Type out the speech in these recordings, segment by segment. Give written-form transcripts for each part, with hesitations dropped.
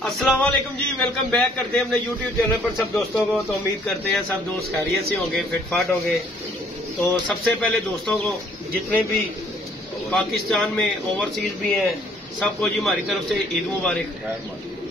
अस्सलाम वालेकुम जी, welcome back करते हैं अपने यूट्यूब चैनल पर सब दोस्तों को। तो उम्मीद करते हैं सब दोस्त खैरियत से होंगे, फिटफाट होंगे। तो सबसे पहले दोस्तों को, जितने भी पाकिस्तान में ओवरसीज भी हैं, सबको जी हमारी तरफ से ईद मुबारक।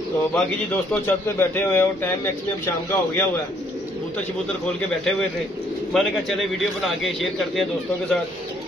तो बाकी जी दोस्तों छत पे बैठे हुए हैं और टाइम मैक्सिमम शाम का हो गया हुआ है। कबूतर शबूतर खोल के बैठे हुए थे, मैंने कहा चले वीडियो बना के शेयर करते हैं दोस्तों के साथ।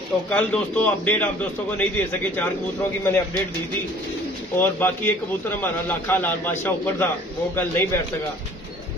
तो कल दोस्तों अपडेट आप दोस्तों को नहीं दे सके, 4 कबूतरों की मैंने अपडेट दी थी और बाकी एक कबूतर हमारा लाखा लाल बादशाह ऊपर था, वो कल नहीं बैठ सका।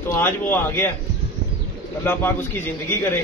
तो आज वो आ गया, अल्लाह पाक उसकी जिंदगी करे।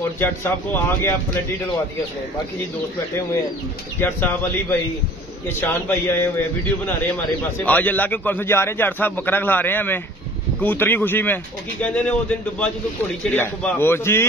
और जट साहब को आ गया, पलटी डलवा दिया उसने। बाकी जी दोस्त बैठे हुए हैं, जट साहब, अली भाई, ये शान भाई आए हुए हैं, वीडियो बना रहे हैं हमारे पास। आज अल्लाह के कौन से जा रहे हैं, जट साहब बकरा खिला रहे हैं हमें कबूतर की खुशी में। वो की कहते ने वो दिन डुब्बा जी को घोड़ी चढ़ी वो जी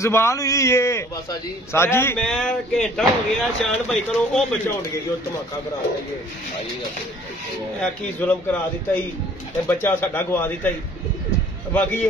जुबान हुई ये साजी। मैं घंटा हो गया शान भाई करो वो बच्चा उठ गई, धमाका करा की जुलम करा दिता ही, बच्चा साडा गवा दिता ही। बाकी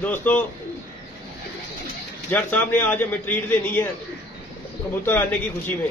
दोस्तों जट साहब ने आज हमें ट्रीट देनी है कबूतर आने की खुशी में,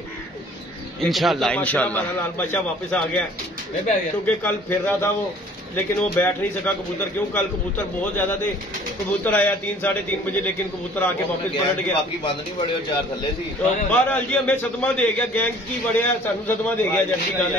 इंशाल्लाह इंशाल्लाह। हमारा लाल बादशाह वापस आ गया, क्योंकि कल फिर रहा था वो, लेकिन वो बैठ नहीं सका कबूतर। क्यों? कल कबूतर बहुत ज्यादा थे। कबूतर आया 3 साढ़े 3 बजे, लेकिन कबूतर आके वापस पलट गया। बाकी बंद नहीं बड़े 4 थले सी। तो बहरहाल जी हमें सदमा दे गया, गैंग की बड़िया सानू सदमा दे गया। जल्दी गल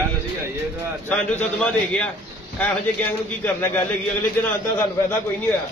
सानू सदमा दे गया, ਇਹੋ ਜਿਹੇ ਗੈਂਗ ਨੂੰ ਕੀ ਕਰਨਾ। ਗੱਲ ਹੈਗੀ ਅਗਲੇ ਦਿਨ ਆਂਦਾ ਸਾਨੂੰ ਫਾਇਦਾ ਕੋਈ ਨਹੀਂ ਹੋਇਆ।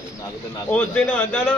ਉਸ ਦਿਨ ਆਂਦਾ ਨਾ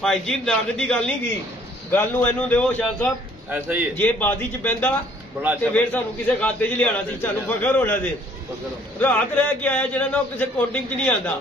ਭਾਈ ਜੀ, ਨਗ ਦੀ ਗੱਲ ਨਹੀਂ ਕੀ, ਗੱਲ ਨੂੰ ਇਹਨੂੰ ਦਿਓ ਸ਼ਾਨ ਸਾਹਿਬ, ਐਸਾ ਹੀ ਜੇ ਬਾਦੀ ਚ ਬਹਿੰਦਾ ਤੇ ਫਿਰ ਸਾਨੂੰ ਕਿਸੇ ਖਾਤੇ ਚ ਲਿਆਣਾ ਸੀ, ਸਾਨੂੰ ਫਖਰ ਹੋਣਾ ਸੀ। ਰਾਤ ਰਹਿ ਕੇ ਆਇਆ ਜਿਹੜਾ ਨਾ, ਉਹ ਕਿਸੇ ਕਾਊਂਟਿੰਗ ਚ ਨਹੀਂ ਆਂਦਾ,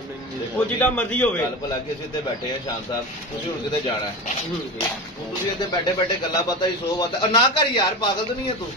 ਉਹ ਜਿੱਦਾਂ ਮਰਜ਼ੀ ਹੋਵੇ। ਗੱਲ ਭਲਾ ਕੇ ਅਸੀਂ ਇੱਥੇ ਬੈਠੇ ਆ ਸ਼ਾਨ ਸਾਹਿਬ, ਤੁਸੀਂ ਹੁਣ ਕਿਤੇ ਜਾਣਾ ਤੁਸੀਂ ਇੱਥੇ ਬੈਠੇ ਬੈਠੇ ਗੱਲਾਂ ਬਾਤਾਂ ਹੀ 100 ਬਾਤਾਂ ਨਾ ਕਰ ਯਾਰ, ਪਾਗਲ ਤਾਂ ਨਹੀਂ ਹੈ ਤੂੰ।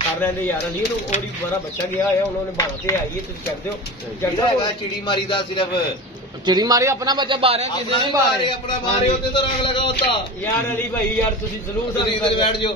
ਕਰ ਰਹੇ ਯਾਰ ਅਲੀ ਨੂੰ, और बड़ा बच्चा गया है, उन्होंने बना के आई है, तुम कर दो। ਜਿਹੜਾ ਚਿੜੀ ਮਾਰੀ ਦਾ ਸਿਰਫ चिड़ी मारी अपना बच्चा बाहर है, किसी नहीं मारे, अपना मारे होते तो रंग लगा होता। यार अली भाई यार तुसी जरूर इधर बैठ जाओ।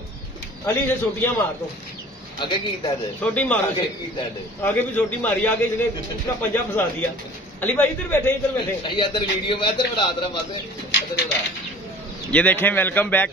अली से छोटियां मार दो, आगे की छोटी मारो, आगे भी छोटी मारी, आगे इसने उसका पंजा फंसा दिया। अली भाई इधर बैठे, इधर बैठे, इधर वीडियो में इधर बना दे रहा माते, इधर बना। ये देखें, वेलकम बैक।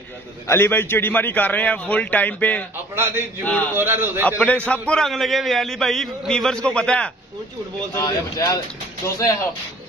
अली भाई चिड़ी मारी कर रहे हैं फुल टाइम पे, अपना नहीं झूठ बोल रहा, अपने सबको रंग लगे हुए। अली भाई व्यूवर्स को पता है, झूठ बोल सकते,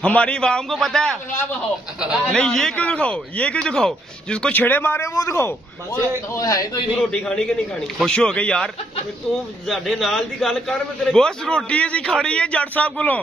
हमारी आवाम को पता है। नहीं ये क्यों दिखाओ, ये क्यों दिखाओ, जिसको छेड़े मारे वो दिखाओ। तू रोटी खानी कि नहीं खानी? खुश हो गई यार तू साडे नाल दी गल कर, मैं तेरे बस रोटी असी खानी है जट साहब कोलों।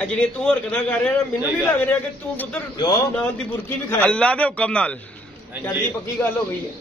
ਜਿਹੜੀ ਤੂੰ ਹਰਕਤਾਂ ਕਰ ਰਿਹਾ ਨਾ, ਮੈਨੂੰ ਨਹੀਂ ਲੱਗ ਰਿਹਾ ਕਿ ਤੂੰ ਪੁੱਤਰ ਨਾਂ ਦੀ ਬੁਰਕੀ ਵੀ ਖਾਏ। अल्लाह के हुक्म नाल ਚੱਲੀ ਪੱਕੀ ਗੱਲ ਹੋ ਗਈ ਹੈ।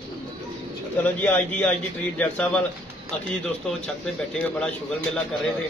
चलो जी आज दी ट्रीट जट साहब वाल। बाकी जी दोस्तों छत पे बैठे हुए बड़ा शुगर मेला कर रहे थे।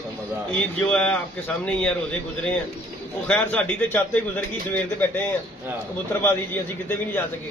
ईद जो है आपके सामने ही है, रोजे गुजरे हैं, वो खैर साडी ते छत पे गुजर गई, सवेर ते बैठे हैं कबूतरबाजी जी, असी किते भी नहीं जा सके।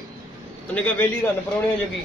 उन्हें कहा वेली रन परौने जोगी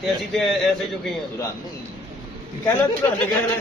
ते असी ते ऐसे जोगे हैं। कहना तू रन कहना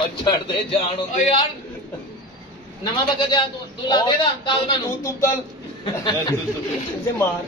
और छड़ दे जान यार, नवा बच्चा जा तू ला दे ना ताल में तू तल इसे मार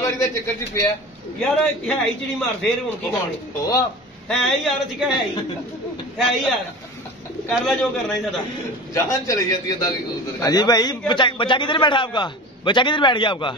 वारी दे चक्कर च पिया यार। है ही चिड़ी मार फिर हुण की करनी है ही यार, असी क्या है ही यार, कर ला जो करना ही साडा। जान चली जाती है दागी कबूतर। अजी भाई बच्चा किधर बैठा आपका, बच्चा किधर बैठ गया आपका?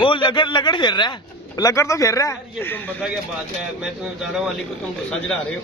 वो लगड़ फिर रहा है, लगड़ तो फिर रहा है। ये तुम बता क्या बात है, मैं तुम्हें बता रहा हूँ अली को तुम गुस्सा चढ़ा रहे हो।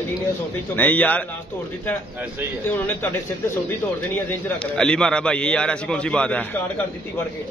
अली ने सोटी चुप नहीं यार, ग्लास तोड़ दिता ऐसे ही है, उन्होंने ਤੁਹਾਡੇ ਸਿਰ ਤੇ सोटी तोड़ देनी है, जेंच रख रहे। अली मारा भाई यार, ऐसी कौन सी बात है। स्टार्ट कर दी फड़ के,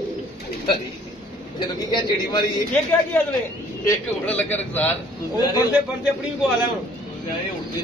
चलो की क्या चिड़ी मारी ये क्या किया तूने? एक बड़ा लगा नुकसान वो फड़ते अपनी भी को आ रहा हूँ,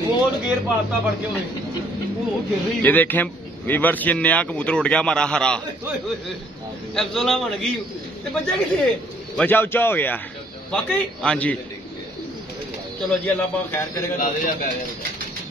वो गेर पाता फड़ के वो गिर रही। ये देखें व्यूअर्स, ये नया कबूतर उड़ गया हमारा हरा, एफजोला बन गई। बच्चा किसे? बच्चा ऊंचा हो गया वाकई। हाँ जी, चलो जी अल्लाह पाक खैर करेगा।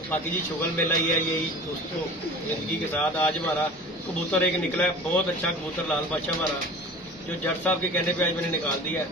बाकी जी शुगर मेला ही है यही दोस्तों, जिंदगी के साथ। आज हमारा कबूतर एक निकला है, बहुत अच्छा कबूतर लाल बादशाह हमारा, जो जट साहब के कहने पे आज मैंने निकाल दिया है।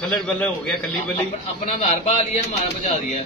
खलर बल्ले हो गया, खली बल्ली अपना धार पा लिया, हमारा बचा दिया।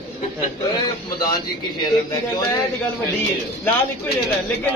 मैदान जी की शेर है गल वड्डी है, लाल इको ही रहता है। लेकिन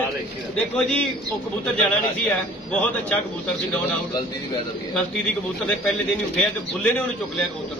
देखो जी वो कबूतर जाना नहीं सी है, बहुत अच्छा कबूतर सी, नो डाउट। गलती दी कबूतर ने पहले दिन ही उठे तो बुल्ले ने उन्हें चुक लिया कबूतर।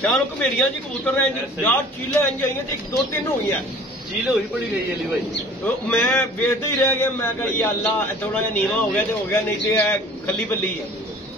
चारों घमेरिया जी कबूतर यार, चीला इंज आई 2-3 हुई है, चील हुई बड़ी गई अली भाई। तो मैं वेखते ही रह गया, मैं कहा अल्लाह थोड़ा जा नीवा हो गया तो हो गया, नहीं तो खली बल्ली है।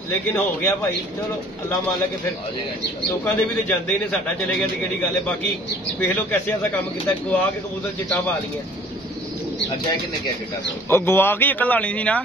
ਲੇਕਿਨ ਹੋ ਗਿਆ ਭਾਈ, ਚਲੋ ਅੱਲਾ ਮਾਲਕ ਫਿਰ ਲੋਕਾਂ ਦੇ ਵੀ ਤੇ ਜਾਂਦੇ ਹੀ ਨੇ, ਸਾਡਾ ਚਲੇ ਗਿਆ ਤੇ ਕਿਹੜੀ ਗੱਲ ਹੈ। ਬਾਕੀ ਵੇਖ ਲਓ ਕੈਸੇ ਐਸਾ ਕੰਮ ਕੀਤਾ, ਗਵਾ ਕੇ ਕਬੂਤਰ ਚਿੱਟਾ ਪਾ ਲਈਆਂ। ਅੱਛਾ ਕਿੰਨੇ ਕਿਆ ਕਿੱਟਾ ਉਹ ਗਵਾ ਕੇ ਇੱਕ ਲਾਣੀ ਸੀ ਨਾ।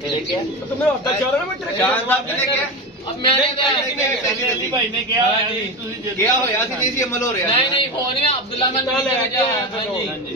ਕਿਹੜੇ ਕਿਆ ਤਾਂ ਮੈਂ ਹੱਥ ਚਾਰ ਨਾ ਮੈਂ ਚਾਰ ਬਾਤ ਕਿੰਨੇ ਕਿਆ अब मैंने क्या भाई ने क्या ਗਿਆ ਹੋਇਆ ਸੀ ਨਹੀਂ ਸੀ ਅਮਲ ਹੋ ਰਿਹਾ नहीं नहीं हो नहीं अब्दुल्ला मैं ले आके आया था हाँ जी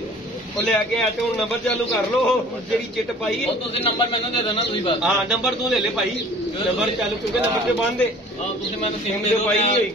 ਉਹ ਲੈ ਕੇ ਆ ਤੇ ਹੁਣ ਨੰਬਰ ਚਾਲੂ ਕਰ ਲਓ, ਜਿਹੜੀ ਚਿੱਟ ਪਾਈ ਉਹ ਤੁਸੀਂ ਨੰਬਰ ਮੈਨੂੰ ਦੇ ਦੇਣਾ ਤੁਸੀਂ ਬਸ। ਹਾਂ ਨੰਬਰ ਤੂੰ ਲੈ ਲੈ ਭਾਈ, ਨੰਬਰ ਚਾਲੂ ਕਿਉਂਕਿ ਨੰਬਰ ਤੇ ਬੰਦ ਹੈ। ਹਾਂ ਤੁਸੀਂ ਮੈਨੂੰ ਸਿਮ ਸਿਮ ਤੇ ਦੇ ਦਿਓ, ਪਾਈ ਹੋਈ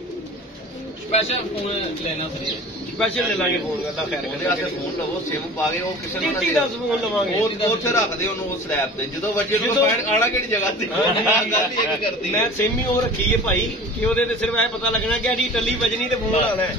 ਸਪੈਸ਼ਲ ਫੋਨ ਲੈਣਾ ਸੀ। ਸਪੈਸ਼ਲ ਲੈ ਲਾਂਗੇ ਫੋਨ, ਅੱਲਾ ਖੈਰ ਉਹਦੇ ਵਾਸਤੇ ਫੋਨ ਲਵੋ, ਸਿਮ ਪਾ ਕੇ ਉਹ ਕਿਸੇ ਨੂੰ ਟੀਟੀ ਦਾ ਫੋਨ ਲਵਾਂਗੇ। ਉਹ ਉੱਥੇ ਰੱਖਦੇ ਉਹਨੂੰ ਉਸ ਸਲੈਬ ਤੇ, ਜਦੋਂ ਬੱਚੇ ਨੂੰ ਪੈਣ ਆਣਾ ਕਿਹੜੀ ਜਗ੍ਹਾ ਤੇ ਗੱਲ ਹੀ ਇੱਕ ਕਰਦੀ ਮੈਂ ਸਿਮ ਹੀ ਉਹ ਰੱਖੀ ਹੈ ਭਾਈ ਕਿ ਉਹਦੇ ਤੇ ਸਿਰਫ ਇਹ ਪਤਾ ਲੱਗਣਾ ਕਿ ਆੜੀ ਟੱਲੀ ਵੱਜਣੀ ਤੇ ਫੋਨ ਆਣਾ ਹੈ,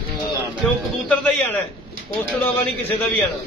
ਕਿਉਂ ਕਬੂਤਰ ਦਾ ਹੀ ਆਣਾ ਹੈ, ਉਸ ਤੋਂ ਇਲਾਵਾ ਨਹੀਂ ਕਿਸੇ ਦਾ ਵੀ ਆਣਾ।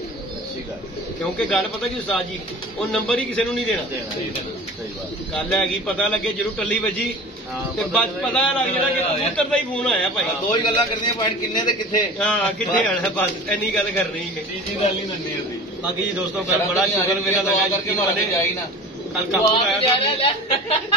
ਕਿਉਂਕਿ ਗੱਲ ਪਤਾ ਕੀ ਉਸਤਾਦ ਜੀ, ਉਹ ਨੰਬਰ ਹੀ ਕਿਸੇ ਨੂੰ ਨਹੀਂ ਦੇਣਾ। ਗੱਲ ਹੈਗੀ ਪਤਾ ਲੱਗੇ ਜਦੋਂ ਟੱਲੀ ਵੱਜੀ ਤੇ ਬਸ ਪਤਾ ਲੱਗ ਜਾਣਾ ਕਿ ਕਬੂਤਰ ਦਾ ਹੀ ਫੋਨ ਆਇਆ ਭਾਈ। ਦੋ ਹੀ ਗੱਲਾਂ ਕਰਨੀਆਂ, ਪੁਆਇੰਟ ਕਿੰਨੇ ਤੇ ਕਿੱਥੇ। ਹਾਂ ਕਿੱਥੇ ਆਣਾ, ਬਸ ਇੰਨੀ ਗੱਲ ਕਰਨੀ ਹੈ। ਤੀਜੀ ਗੱਲ ਨਹੀਂ ਮੰਨੀ ਅਸੀਂ। ਬਾਕੀ ਜੀ ਦੋਸਤੋ ਕੱਲ ਬੜਾ ਸ਼ੁਗਰ ਮੇਲਾ लगा करके मारे जाएगी ना। कल काफू आया था,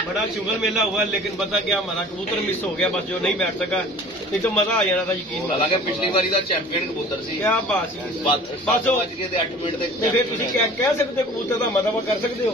बड़ा शुगर मेला हुआ, लेकिन पता क्या हमारा कबूतर मिस हो गया, बस जो नहीं बैठ सका, नहीं तो मजा आ जाना था यकीन। हालांकि पिछली बारी ਦਾ ਚੈਂਪੀਅਨ ਕਬੂਤਰ ਸੀ। क्या बात है, ਬਸ ਉਹ ਵੱਜ ਕੇ ਤੇ 8 ਮਿੰਟ ਤੇ ਫਿਰ ਤੁਸੀਂ ਕਹਿ ਸਕਦੇ ਹੋ ਕਬੂਤਰ ਦਾ ਮਤਲਬ ਕਰ ਸਕਦੇ ਹੋ,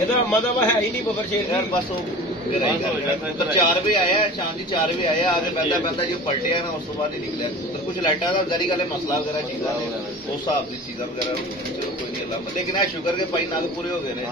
ਇਹਦਾ ਮਤਲਬ ਹੈ ਹੀ ਨਹੀਂ ਬੱਬਰ ਸ਼ੇਰ ਯਾਰ ਬਸ ਉਹ ਕਬੂਤਰ 4 ਵਜੇ ਆਇਆ, ਸ਼ਾਮ ਦੀ 4 ਵਜੇ ਆਇਆ, ਆ ਕੇ ਬੈਠਾ ਬੈਠਾ ਜੋ ਪਲਟਿਆ ਨਾ ਉਸ ਤੋਂ ਬਾਅਦ ਹੀ ਨਿਕਲਿਆ ਕਬੂਤਰ। ਕੁਝ ਲਾਈਟਾਂ ਦਾ ਜਾਰੀ ਗੱਲ ਹੈ, ਮਸਲਾ ਵਗੈਰਾ ਚੀਜ਼ਾਂ ਨੇ ਉਸ ਹਿਸਾਬ ਦੀ ਚੀਜ਼ਾਂ ਵਗੈਰਾ ਚਲੋ ਕੋਈ ਨਹੀਂ ਅੱਲਾ, ਲੇਕਿਨ ਇਹ ਸ਼ੁਕਰ ਕੇ ਭਾਈ ਨਗ ਪੂਰੇ ਹੋ ਗਏ ਨੇ,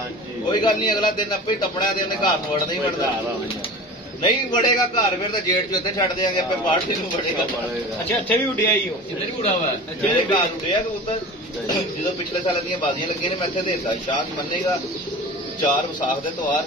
ਕੋਈ ਗੱਲ ਨਹੀਂ। ਅਗਲਾ ਦਿਨ ਆਪੇ ਤਪਣਾ ਦੇ ਉਹਨੇ ਘਰ ਨੂੰ ਵੜਦਾ ਹੀ ਵੜਦਾ, ਨਹੀਂ ਵੜੇਗਾ ਘਰ ਫਿਰ ਤਾਂ ਜੇਠ ਚ ਇੱਥੇ ਛੱਡ ਦੇਾਂਗੇ ਆਪੇ ਬਾਹਰ ਨੂੰ ਵੜੇਗਾ। ਅੱਛਾ ਇੱਥੇ ਵੀ ਉੱਡਿਆ ਹੀ ਉਹ, इधर भी उड़ा हुआ है। ਜਿਹੜੇ ਘਰ ਉੱਡਿਆ ਕਬੂਤਰ, ਜਦੋਂ ਪਿਛਲੇ ਸਾਲ ਦੀਆਂ ਬਾਜ਼ੀਆਂ ਲੱਗੀਆਂ ਨੇ ਮੈਂ ਇੱਥੇ ਦੇਤਾ ਸ਼ਾਨ ਮੰਨੇਗਾ, 4 ਵਿਸਾਖ ਦੇ ਤਿਉਹਾਰ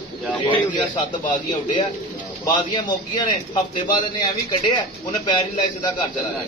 ਦੀਆਂ 7 ਬਾਜ਼ੀਆਂ ਉੱਡਿਆ, ਬਾਜ਼ੀਆਂ ਮੌਕੀਆਂ ਨੇ, ਹਫਤੇ ਬਾਅਦ ਇਹਨੇ ਐਵੇਂ ਕੱਢਿਆ, ਉਹਨੇ ਪੈਰ ਹੀ ਲਾਏ ਸਿੱਧਾ ਘਰ ਚਲਾ ਗਿਆ।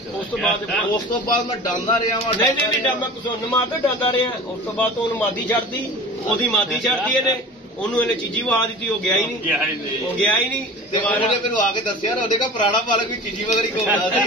ਉਸ ਤੋਂ ਬਾਅਦ ਮੈਂ ਡਾਂਦਾ ਰਿਹਾ ਵਾਂ, ਨਹੀਂ ਡਾਮਾ ਕੁਸੋਨ ਮਾਰਦਾ ਡਾਂਦਾ ਰਿਹਾ। ਉਸ ਤੋਂ ਬਾਅਦ ਉਹਨੂੰ ਮਾਦੀ ਛੱਡਦੀ, ਉਹਦੀ ਮਾਦੀ ਛੱਡਦੀ ਇਹਨੇ, ਉਹਨੂੰ ਇਹਨੇ ਚੀਜੀ ਵਹਾ ਦਿੱਤੀ, ਉਹ ਗਿਆ ਹੀ ਨਹੀਂ, ਉਹ ਗਿਆ ਹੀ ਨਹੀਂ। ਤੇ ਉਹਨੇ ਮੈਨੂੰ ਆ ਕੇ ਦੱਸਿਆ ਨਾ, ਉਹਦੇ ਕਾ ਪੁਰਾਣਾ ਮਾਲਕ ਵੀ ਚੀਜੀ ਵਗੈਰੀ ਘੁੰਮਦਾ ਸੀ।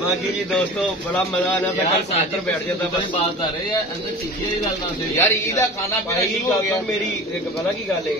बाकी जी दोस्तों बड़ा मजा आना था, कल साथ बैठ जाता बस। बात आ रही है अंदर चीजें ही डालना से यार ईद का खाना पीना शुरू हो गया। मेरी एक पता की गल है,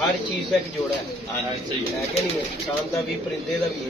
हर चीज का एक जोड़ा है, है कि नहीं है, इंसान का भी परिंदे का भी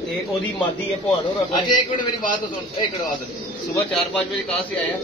ते ओदी मादी है भानो रख। अच्छा एक मिनट मेरी बात सुन, एक मिनट बात, सुबह 4-5 बजे कहाँ से आया,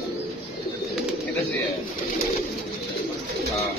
किधर से आया? हाँ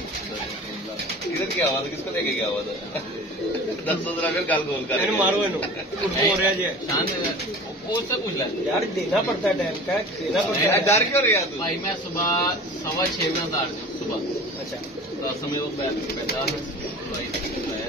किधर क्या आवाज, किसको लेके गया हुआ था? 10 जरा फिर गल गोल कर मारो इन्हों बोल रहा जी उससे पूछ ले यार, देना पड़ता है टाइम का, देना पड़ता है। डर क्यों रहा तू? भाई मैं सुबह 6:15 में उतार सुबह। अच्छा 10 समय वो बैठा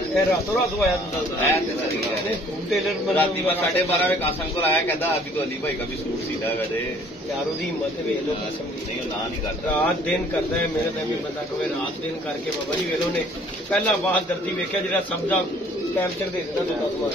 ਇਹ ਰਾਤੋਂ ਰਾਤ ਹੋਇਆ ਟੇਲਰ ਰਾਤੀ ਮੈਂ 12:30 ਵਜੇ ਕਾਸਮ ਕੋਲ ਆਇਆ, ਕਹਿੰਦਾ ਅਭੀ ਤੋਂ ਅਲੀ ਭਾਈ ਦਾ ਵੀ ਸੂਟ ਸੀਦਾ ਕਦੇ। ਯਾਰ ਉਹਦੀ ਹਿੰਮਤ ਵੇਖ ਲੋ, ਕਸਮ ਦੀ ਨਹੀਂ ਉਹ ਨਾ ਨਹੀਂ ਕਰਦਾ, ਰਾਤ ਦਿਨ ਕਰਦਾ ਹੈ। ਮੇਰੇ ਤਾਂ ਵੀ ਬੰਦਾ ਕਹੇ ਰਾਤ ਦਿਨ ਕਰਕੇ ਬਾਬਾ ਜੀ ਵੇਖ ਲੋ ਨੇ ਪਹਿਲਾਂ ਬਾਹਰ ਦਰਦੀ ਵੇਖਿਆ ਜਿਹੜਾ ਸਭ ਦਾ ਕੈਂਪਚਰ ਦੇ ਦਿੰਦਾ ਤੁਹਾਨੂੰ ਸਮਾਨ,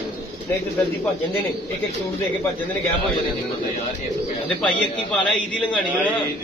ਨਹੀਂ ਤੇ ਦਰਦੀ ਭੱਜ ਜਾਂਦੇ ਨੇ, ਇੱਕ ਇੱਕ ਸੂਟ ਦੇ ਕੇ ਭੱਜ ਜਾਂਦੇ ਨੇ, ਗੈਪ ਹੋ ਜਾਂਦੇ ਨੇ। ਕਹਿੰਦੇ ਭਾਈ ਇੱਕ ਹੀ ਪਾ ਲਿਆ, ਈਦ ਹੀ ਲੰਘਾਣੀ ਹੋਣਾ, ਈਦ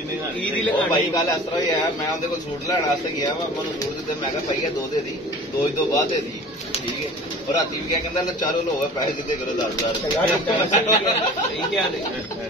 ਹੀ ਲੰਘਾਣੀ। ਭਾਈ ਗੱਲ ਇਸ ਤਰ੍ਹਾਂ ਹੀ ਹੈ, ਮੈਂ ਉਹਦੇ ਕੋਲ ਸੂਟ ਲੈਣ ਵਾਸਤੇ ਗਿਆ ਵਾ, ਮੈਨੂੰ ਸੂਟ ਦਿੱਤੇ, ਮੈਂ ਕਿਹਾ ਭਾਈ 2 ਦੇ ਦੀ, 2 ਤੋਂ ਬਾਅਦ ਦੇ ਦੀ, ਠੀਕ ਹੈ। और राती भी क्या कहता चारों लोग पैसे देते करो 10,000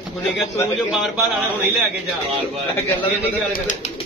तू जो बार बार आना हूं लेके जा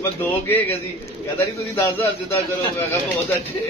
मैं 2 के कहता नहीं तुम 10,000 सीधा करो, मैं कहा बहुत अच्छे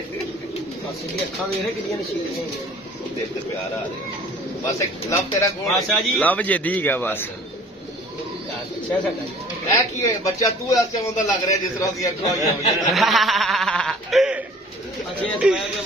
अखा मेरे कि देखते प्यार आ रहे बस एक लव तेरा आशा जी लव जेदी है बस की है बच्चा तू ऐसे मतलब लग रहा है जिस तरह की अखा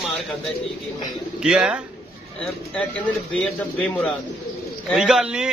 मार खाता ਕੀ ਹੈ ਕਹਿੰਦੇ ਬੇਮੁਰਾਦ ਕੋਈ ਗੱਲ ਨਹੀਂ,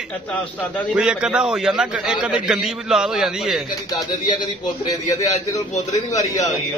ਕੋਈ ਇੱਕ ਅੱਧਾ ਹੋ ਜਾਂਦਾ, ਇੱਕ ਅੱਧੀ ਗੰਦੀ ਲਾਲ ਹੋ ਜਾਂਦੀ ਹੈ, ਕਦੀ ਦਾਦੇ ਦੀ ਕਦੀ ਪੋਤਰੇ ਦੀ, ਤੇ ਅੱਜ ਕੋਲ ਪੋਤਰੇ ਦੀ ਵਾਰੀ ਆ ਗਈ।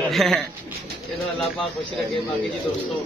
ਇਹਨਾਂ ਅੱਲਾਹ पाक खुश रखे। बाकी जी दोस्तों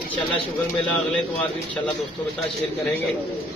इंशाल्लाह शुगर मेला अगले इतवार भी इंशाल्लाह दोस्तों के साथ शेयर करेंगे।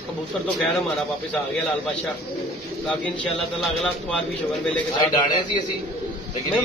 कबूतर तो खैर हमारा वापस आ गया लाल बादशाह, बाकी इंशाल्लाह ताला अगला इतवार भी शुगर मेले के साथ डाले सी असी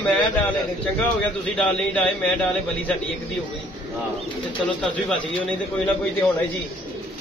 मैं डाले चंगा हो गया, तुसी डाल नहीं डाले, मैं डाले बली साडी एक दी हो गई। हाँ ते चलो तस भी बच गई, नहीं तो कोई ना कोई तो होना ही जी।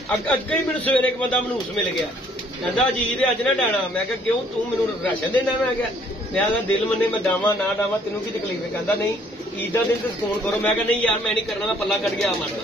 अगे ही मैनू सवेरे एक बंदा मनूस मिल गया, कहता जी दे अज ना डाना, मैं कहा क्यों तू मैनू राशन देना, मैं क्या मैं दिल मन्ने मैं डावा ना डावा तेनों की तकलीफ है, कहता नहीं ईद का दिन तो फोन करो, मैं कहा नहीं यार मैं नहीं करना, मैं पल्ला कट गया मारना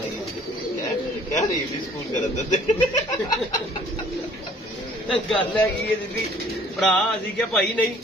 क्या स्कूल कर गल है भरा असी क्या भाई नहीं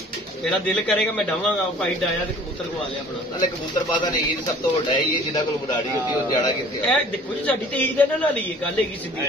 तेरा दिल करेगा मैं डावांगा भाई डाया ते कबूतर खवा लिया अपना ਨਾਲੇ ਕਬੂਤਰਬਾਜ਼ਾਂ ਦੀ ਈਦ ਸਭ ਤੋਂ ਵੱਡਾ ਹੀ ਹੈ ਜਿਹਨਾਂ ਕੋਲ ਬੁਰਾੜੀ ਹੁੰਦੀ ਉਹ ਜਾਣਾ ਕਿੱਥੇ ਇਹ ਦੇਖੋ ਜੀ ਸਾਡੀ ਤੇ ਈਦ ਇਹਨਾਂ ਨਾਲ ਹੀ ਗੱਲ ਹੈਗੀ ਸਿੱਧੀ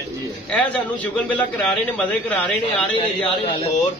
ਇਹ ਸਾਨੂੰ ਸ਼ੁਗਰ ਮੇਲਾ ਕਰਾ ਰਹੇ ਨੇ ਮਜ਼ੇ ਕਰਾ ਰਹੇ ਨੇ ਆ ਰਹੇ ਨੇ ਜਾ ਰਹੇ ਨੇ ਹੋਰ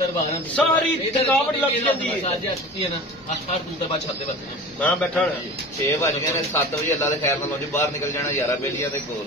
ਸਾਰੀ ਥਕਾਵਟ ਲੱਗ ਜਾਂਦੀ ਹੈ ਨਾ ਅੱਠ ਕਬੂਤਰ ਬਾਅਦ ਛੱਤੇ ਬੱਚੇ ਹਾਂ ਬੈਠਾ ਹੋਣਾ 6 ਵਜ ਗਏ ਨੇ 7 ਵਜੇ ਅੱਲਾ ਦੇ ਖੈਰ ਨਾਲ ਜੀ ਬਾਹਰ ਨਿਕਲ ਜਾਣਾ 11 ਬੇਲੀਆਂ ਦੇ ਕੋਲ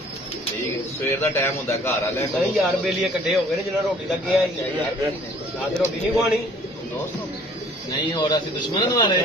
ਠੀਕ ਹੈ ਸਵੇਰ ਦਾ ਟਾਈਮ ਹੁੰਦਾ ਘਰ ਆ ਲੈ ਨਹੀਂ ਯਾਰ ਬੇਲੀਏ ਇਕੱਠੇ ਹੋ ਗਏ ਨੇ ਜਿਹਨਾਂ ਰੋਟੀ ਦਾ ਗਿਆ ਹੀ ਹੈ ਯਾਰ ਅੱਜ ਰੋਟੀ ਨਹੀਂ ਖਵਾਣੀ ਨਹੀਂ ਹੋਰ ਅਸੀਂ ਦੁਸ਼ਮਣ ਨੂੰ ਆਲੇ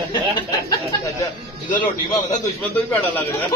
ਅੱਛਾ ਜਦੋਂ ਰੋਟੀ ਭਾਵੇਂ ਦੁਸ਼ਮਣ ਤੋਂ ਵੀ ਭੈੜਾ ਲੱਗਦਾ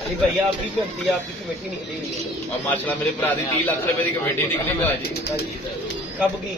नहीं भैया आपकी कमेटी आपकी कमेटी निकली हुई है और माशाल्लाह मेरे भरा दी 30 लाख रुपए की कमेटी निकली भाजी कब की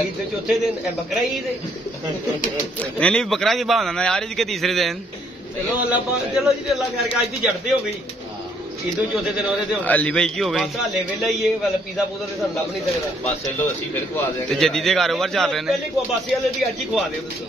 ईद के चौथे दिन बकरा ईद है नहीं बकरा की बहाना ना यार, ईद के तीसरे दिन। चलो अल्लाह चलो जी अल्लाह करके आज की जड़ते हो गई ईद के चौथे दिन ਉਹਦੇ ਤੇ अली भाई की हो गई ਹਾਲੇ ਵੇਲੇ ਹੀ ਇਹ ਵਾਲਾ ਪੀਜ਼ਾ ਪੂਜ਼ਾ ਤੇ ਸਾਨੂੰ ਲੱਭ ਨਹੀਂ ਸਕਦਾ बस लो ਅਸੀਂ ਫਿਰ ਖਵਾ ਤੇ ਦੇਾਂਗੇ ਜੱਦੀ ਦੇ ਕਾਰੋਬਾਰ ਚੱਲ ਰਹੇ ਨੇ। ਪਹਿਲੇ ਕੋ ਬਾਸੀ ਵਾਲੇ ਦੀ ਅੱਜ ਹੀ ਖਵਾ ਦਿਓ ਤੁਸੀਂ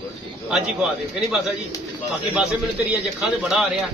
ਅੱਜ ਹੀ ਖਵਾ ਦਿਓ ਕਿ ਨਹੀਂ ਬਾਸਾ ਜੀ ਬਾਕੀ ਬਾਸੇ ਮੈਨੂੰ ਤੇਰੀਆਂ ਅੱਖਾਂ ਤੇ ਬੜਾ ਆ ਰਿਹਾ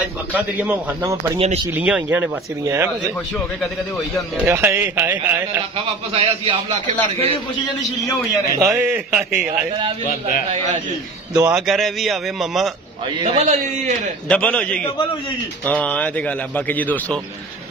ਅੱਜ ਅੱਖਾਂ ਤੇਰੀਆਂ ਮੈਂ ਵਹਾਨਾ ਮੈਂ ਬੜੀਆਂ ਨਸ਼ੀਲੀਆਂ ਹੋਈਆਂ ਨੇ ਬਾਸੇ ਦੀਆਂ ਹੈ ਬਾਸੇ ਖੁਸ਼ ਹੋ ਕੇ ਕਦੇ ਕਦੇ ਹੋ ਹੀ ਜਾਂਦੇ ਆ। ਹਾਏ ਹਾਏ ਹਾਏ ਲੱਖਾਂ ਵਾਪਸ ਆਇਆ ਸੀ ਆਪ ਲਾਖੇ ਲੜ ਗਏ ਖੁਸ਼ੀ ਜਾਂ ਨਸ਼ੀਲੀਆਂ ਹੋਈਆਂ ਨੇ। ਹਾਏ ਹਾਏ ਹਾਏ ਦੁਆ ਕਰੇ ਵੀ ਆਵੇ ਮਮਾ ਡਬਲ ਹੋ ਜੀ ਫਿਰ डबल हो जाएगी ਡਬਲ ਹੋ ਜਾਏਗੀ। हाँ ये तो गल है। बाकी जी दोस्तों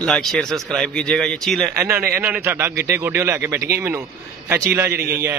लाइक शेयर सबसक्राइब कीजिएगा। ये चील इन्हों ने साडा गिट्टे गोडियों लैके बैठिया मैनू ये चीलां जड़ियां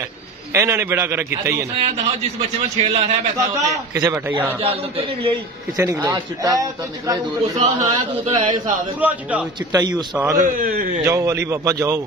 इन्होंने बेड़ा गर्क किया ही है। ਦੱਸੋ ਜਿਸ ਬੱਚੇ में 6 लाख है बैठा होते किसे बैठा यहाँ जाल दे किसे निकले ਚਿੱਟਾ ਕਬੂਤਰ ਨਿਕਲੇ ਦੂਰ उसा आया तू तो है साथ ਪੂਰਾ ਚਿੱਟਾ। चिट्टा ही उस्ताद जाओ अली बाबा जाओ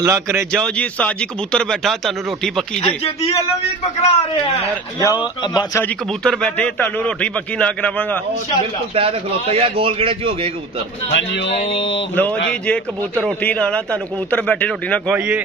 अल्लाह करे जाओ जी साजी कबूतर बैठा तानू रोटी पक्की जे ਜੱਦੀ ਵੱਲੋਂ ਵੀ ਬੱਕਰਾ ਆ ਰਿਹਾ ਹੈ। जाओ बादशाह जी कबूतर बैठे तानू रोटी पक्की ना करावांगा ਬਿਲਕੁਲ ਤੈ ਤੇ ਖਲੋਤਾ ਯਾ ਗੋਲ ਕਿਹੜੇ ਚ ਹੋ ਗਏ ਕਬੂਤਰ ਹਾਂਜੀ ਉਹ लो जी जे कबूतर रोटी ना ना तानू कबूतर बैठे रोटी ना खवाइए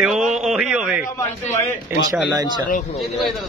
ते ओही होवे इंशाल्लाह इंशाल्लाह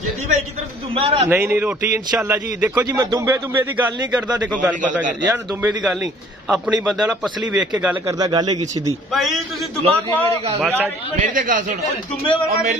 ਜੱਦੀ ਭਾਈ की तरफ दुम्बा रहा नहीं नहीं रोटी इंशाल्लाह जी। देखो जी मैं दुम्बे की गल नहीं करता। देखो गल पता यार दुम्बे की गल नहीं अपनी बंदा ना पसली वेख के गल करदा गल हैगी सीधी। ਭਾਈ ਤੁਸੀਂ ਦੁम्बा ਖਾਓ। ਮੇਰੀ ਤੇ ਗੱਲ ਸੁਣ ਦੁੰਬੇ ਵਾਲਾ ਮੇਰੇ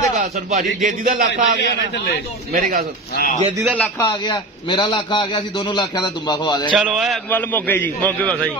ਤੇ ਗੱਲ ਸੁਣ ਭਾਜੀ ਜੇਦੀ ਦਾ ਲੱਖ ਆ ਗਿਆ ਨਾ ਥੱਲੇ ਮੇਰੀ ਗੱਲ ਸੁਣ ਜੇਦੀ ਦਾ ਲੱਖ ਆ ਗਿਆ ਮੇਰਾ ਲੱਖ ਆ ਗਿਆ ਅਸੀਂ ਦੋਨੋਂ ਲੱਖਾਂ ਦਾ ਦੁੰਬਾ ਖਵਾ ਦੇ चलो है अकबल मौके जी मौके बस जी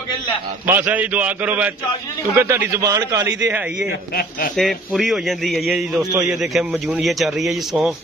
बस जी दुआ करो बस क्योंकि ਤੁਹਾਡੀ ਜ਼ੁਬਾਨ ਕਾਲੀ ਤੇ ਹੈ ਹੀ ਹੈ ਤੇ ਪੂਰੀ ਹੋ ਜਾਂਦੀ ਹੈ ਜੀ दोस्तों। ये देखें मजून ये चल रही है जी सौंफ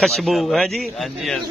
खुशबू है जी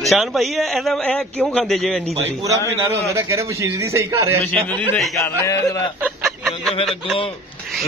शान भाई ਇਹ ਕਿਉਂ ਖਾਂਦੇ ਜੇ ਇੰਨੀ ਤੁਸੀਂ ਪੂਰਾ ਮਹੀਨਾ ਰੋਂਦਾ ਤਾਂ ਕਹਿੰਦੇ ਮਸ਼ੀਨਰੀ ਸਹੀ ਕਰ ਰਿਹਾ ਮਸ਼ੀਨਰੀ ਸਹੀ ਕਰ ਰਹੇ ਆ ਜਰਾ ਕਿਉਂਕਿ ਫਿਰ ਅੱਗੋਂ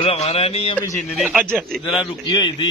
ਰਵਾ ਰਹਿਣੀ ਹੈ ਮਸ਼ੀਨਰੀ अच्छा जी जरा रुकी हुई थी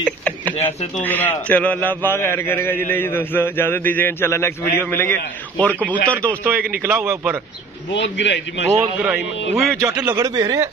ऐसे तो जरा चलो अल्लाह पाक खैर करेगा जी। ले जी दोस्तों इजाजत दीजिएगा इंशाल्लाह नेक्स्ट वीडियो में मिलेंगे। और कबूतर दोस्तों एक निकला हुआ है ऊपर बहुत गिराई जी बहुत गराई वो जट लगड़ वेख रहे हैं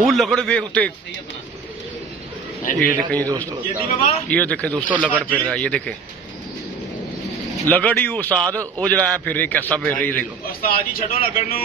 वो लगड़ वेख उते ये देखें जी दोस्तों ये देखें दोस्तों लगड़ फिर रहा है ये देखें लगड़ ही उस्ताद वो जरा है फिर रही कैसा फिर रही देखो ਉਸਤਾਦ ਜੀ ਛੱਡੋ ਲੱਗਣ ਨੂੰ।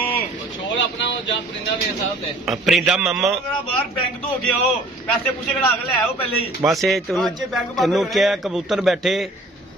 छोड़ अपना वो जहाँ परिंदा भी ऐसा होता है परिंदा मामा ਮੇਰਾ ਬਾਹਰ ਬੈਂਕ ਤੋਂ ਹੋ ਗਿਆ ਉਹ ਪੈਸੇ ਪੁੱਛੇ ਕਢਾ ਕੇ ਲੈ ਆਓ ਪਹਿਲੇ ਹੀ। बस ये तेनू क्या कबूतर बैठे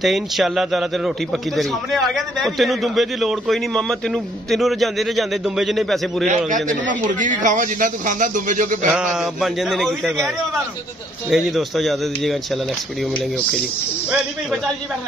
ते इंशाल्लाह ताला तेरी रोटी पक्की तेरी ਸਾਹਮਣੇ ਆ ਗਿਆ ਤੇ ਉਹ ਤੈਨੂੰ ਦੁੰਬੇ ਦੀ ਲੋੜ ਕੋਈ ਨਹੀਂ ਮਾਮਾ ਤੈਨੂੰ ਰਜਾਂਦੇ ਦੁੰਬੇ ਜਿੰਨੇ ਪੈਸੇ ਪੂਰੇ ਹੋ ਜਾਂਦੇ ਮੈਂ ਨੇ। ਮੁਰਗੀ ਵੀ ਖਾਵਾਂ ਜਿੰਨਾ ਤੂੰ ਖਾਂਦਾ ਦੁੰਬੇ ਜੋ ਕੇ ਹਾਂ ਬਣ ਜਾਂਦੇ ਨੇ ਕੀ ਕਹਿ ਰਹੇ ਕਰਵਾ ਹੋ ਤੁਹਾਨੂੰ ले जी दोस्तों इजाजत दीजिएगा इंशाल्लाह नेक्स्ट वीडियो मिलेंगे ओके जी। ਓਏ ਅਲੀ ਭਾਈ ਬਚਾ ਜੀ ਬੈਠ